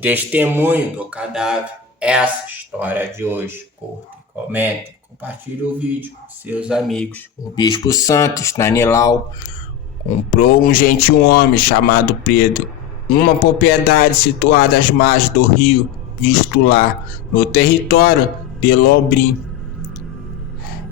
testemunho do cadáver. Essa história de hoje. Curtem, comentem, compartilhem o vídeo com seus amigos. O bispo santo Stanilau comprou um gentil homem chamado Pedro uma propriedade situada às margens do rio Vistula, no território de Lobrim,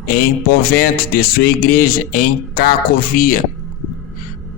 em povento de sua igreja em Cracovia.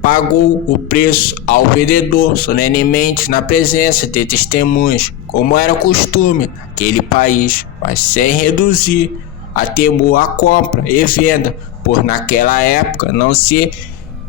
Pagou o preço ao vendedor solenemente na presença de testemunhas, como era costume naquele país, mas sem reduzir a temor a compra e venda, por naquela época não se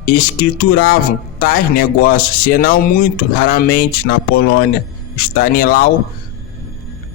escrituravam tais negócios, senão muito raramente na Polônia. Stanilau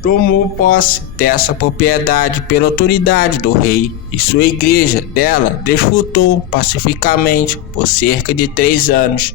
tomou posse dessa propriedade pela autoridade do rei, e sua igreja dela desfrutou pacificamente por cerca de 3 anos.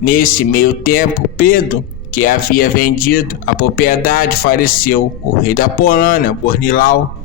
Nesse meio tempo, Pedro, que havia vendido a propriedade, faleceu. O rei da Polônia, Bornilau,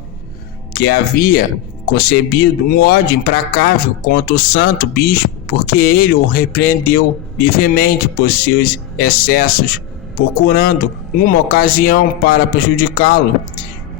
que havia concebido um ódio implacável contra o santo bispo, porque ele o repreendeu livremente por seus excessos, procurando uma ocasião para prejudicá-lo,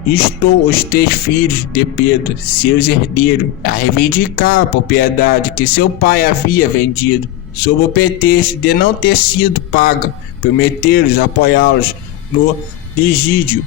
instou os 3 filhos de Pedro, seus herdeiros, a reivindicar a propriedade que seu pai havia vendido, sob o pretexto de não ter sido paga, prometeu-lhes apoiá-los no litígio,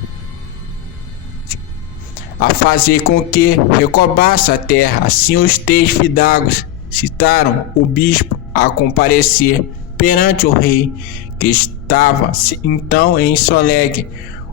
a fazer com que recobrasse a terra. Assim os 3 fidalgos citaram o bispo a comparecer perante o rei, que estava então em Solegue,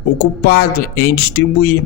ocupado em distribuir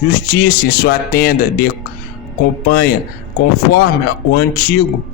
justiça em sua tenda de campanha, conforme o antigo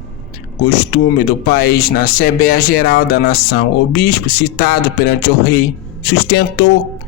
costume do país na Assembleia Geral da Nação. O bispo, citado perante o rei, sustentou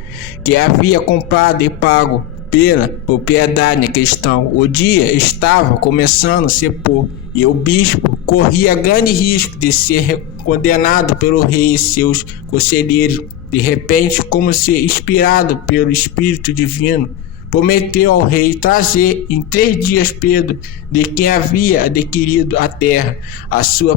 que havia comprado e pago pela propriedade em questão. O dia estava começando a se pôr, e o bispo corria grande risco de ser condenado pelo rei e seus conselheiros. De repente, como se inspirado pelo Espírito Divino, prometeu ao rei trazer em 3 dias Pedro, de quem havia adquirido a terra, à sua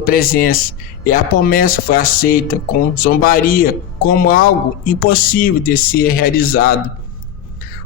presença, e a promessa foi aceita com zombaria, como algo impossível de ser realizado.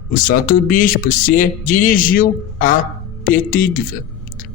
O santo bispo se dirigiu a Petigva,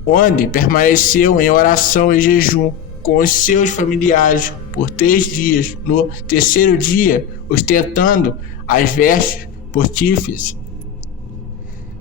onde permaneceu em oração e jejum com os seus familiares por 3 dias. No 3º dia, ostentando as vestes pontífices,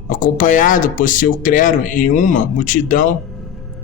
acompanhado por seu clero e uma multidão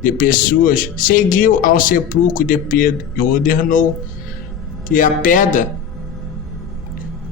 de pessoas, seguiu ao sepulcro de Pedro e ordenou que a pedra,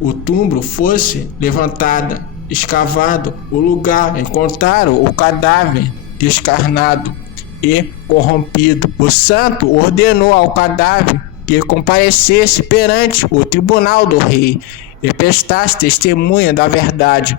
o túmulo, fosse levantada. Escavado o lugar, encontraram o cadáver descarnado e corrompido. O santo ordenou ao cadáver que comparecesse perante o tribunal do rei e prestasse testemunha da verdade.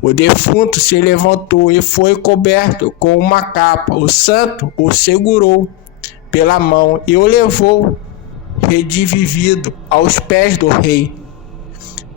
O defunto se levantou e foi coberto com uma capa. O santo o segurou pela mão e o levou redivivido aos pés do rei.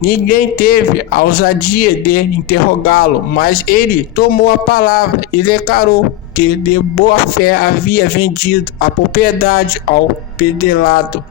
Ninguém teve a ousadia de interrogá-lo, mas ele tomou a palavra e declarou que de boa fé havia vendido a propriedade ao predileto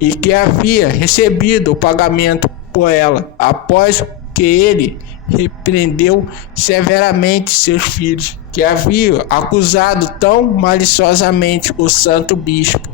e que havia recebido o pagamento por ela. Após que ele repreendeu severamente seus filhos, que haviam acusado tão maliciosamente o santo bispo,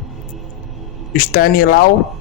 Stanilau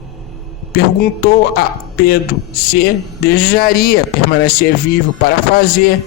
perguntou a Pedro se desejaria permanecer vivo para fazer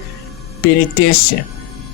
penitência.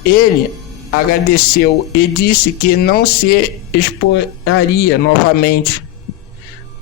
Ele agradeceu e disse que não se exporia novamente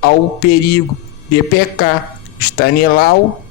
ao perigo de pecar. Stanilau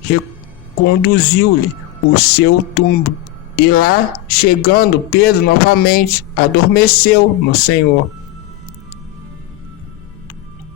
reconduziu-lhe o seu túmulo e lá, chegando, Pedro novamente adormeceu no Senhor.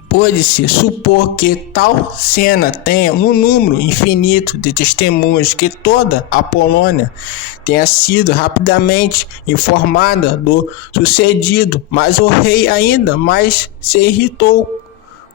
Pode-se supor que tal cena tenha um número infinito de testemunhos, que toda a Polônia tenha sido rapidamente informada do sucedido, mas o rei ainda mais se irritou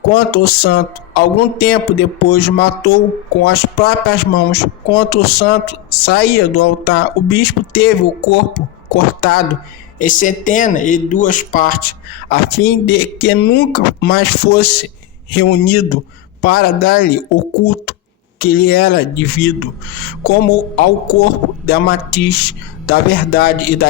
quanto o santo. Algum tempo depois matou com as próprias mãos. Quando o santo saía do altar, o bispo teve o corpo cortado em 72 partes, a fim de que nunca mais fosse reunido para dar-lhe o culto que lhe era devido, como ao corpo da matriz da verdade e da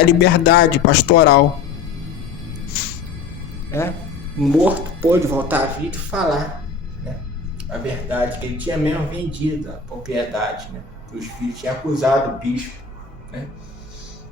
liberdade pastoral. O morto pôde voltar à vida e falar, né, a verdade, que ele tinha mesmo vendido a propriedade, né, que os filhos tinham acusado o bispo, né,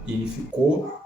e ele ficou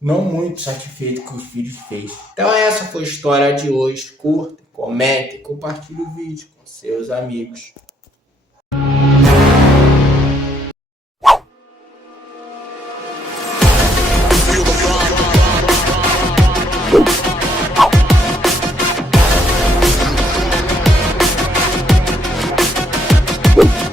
não muito satisfeito com os filhos fez. Então essa foi a história de hoje. Curta, comente, compartilhe o vídeo com seus amigos.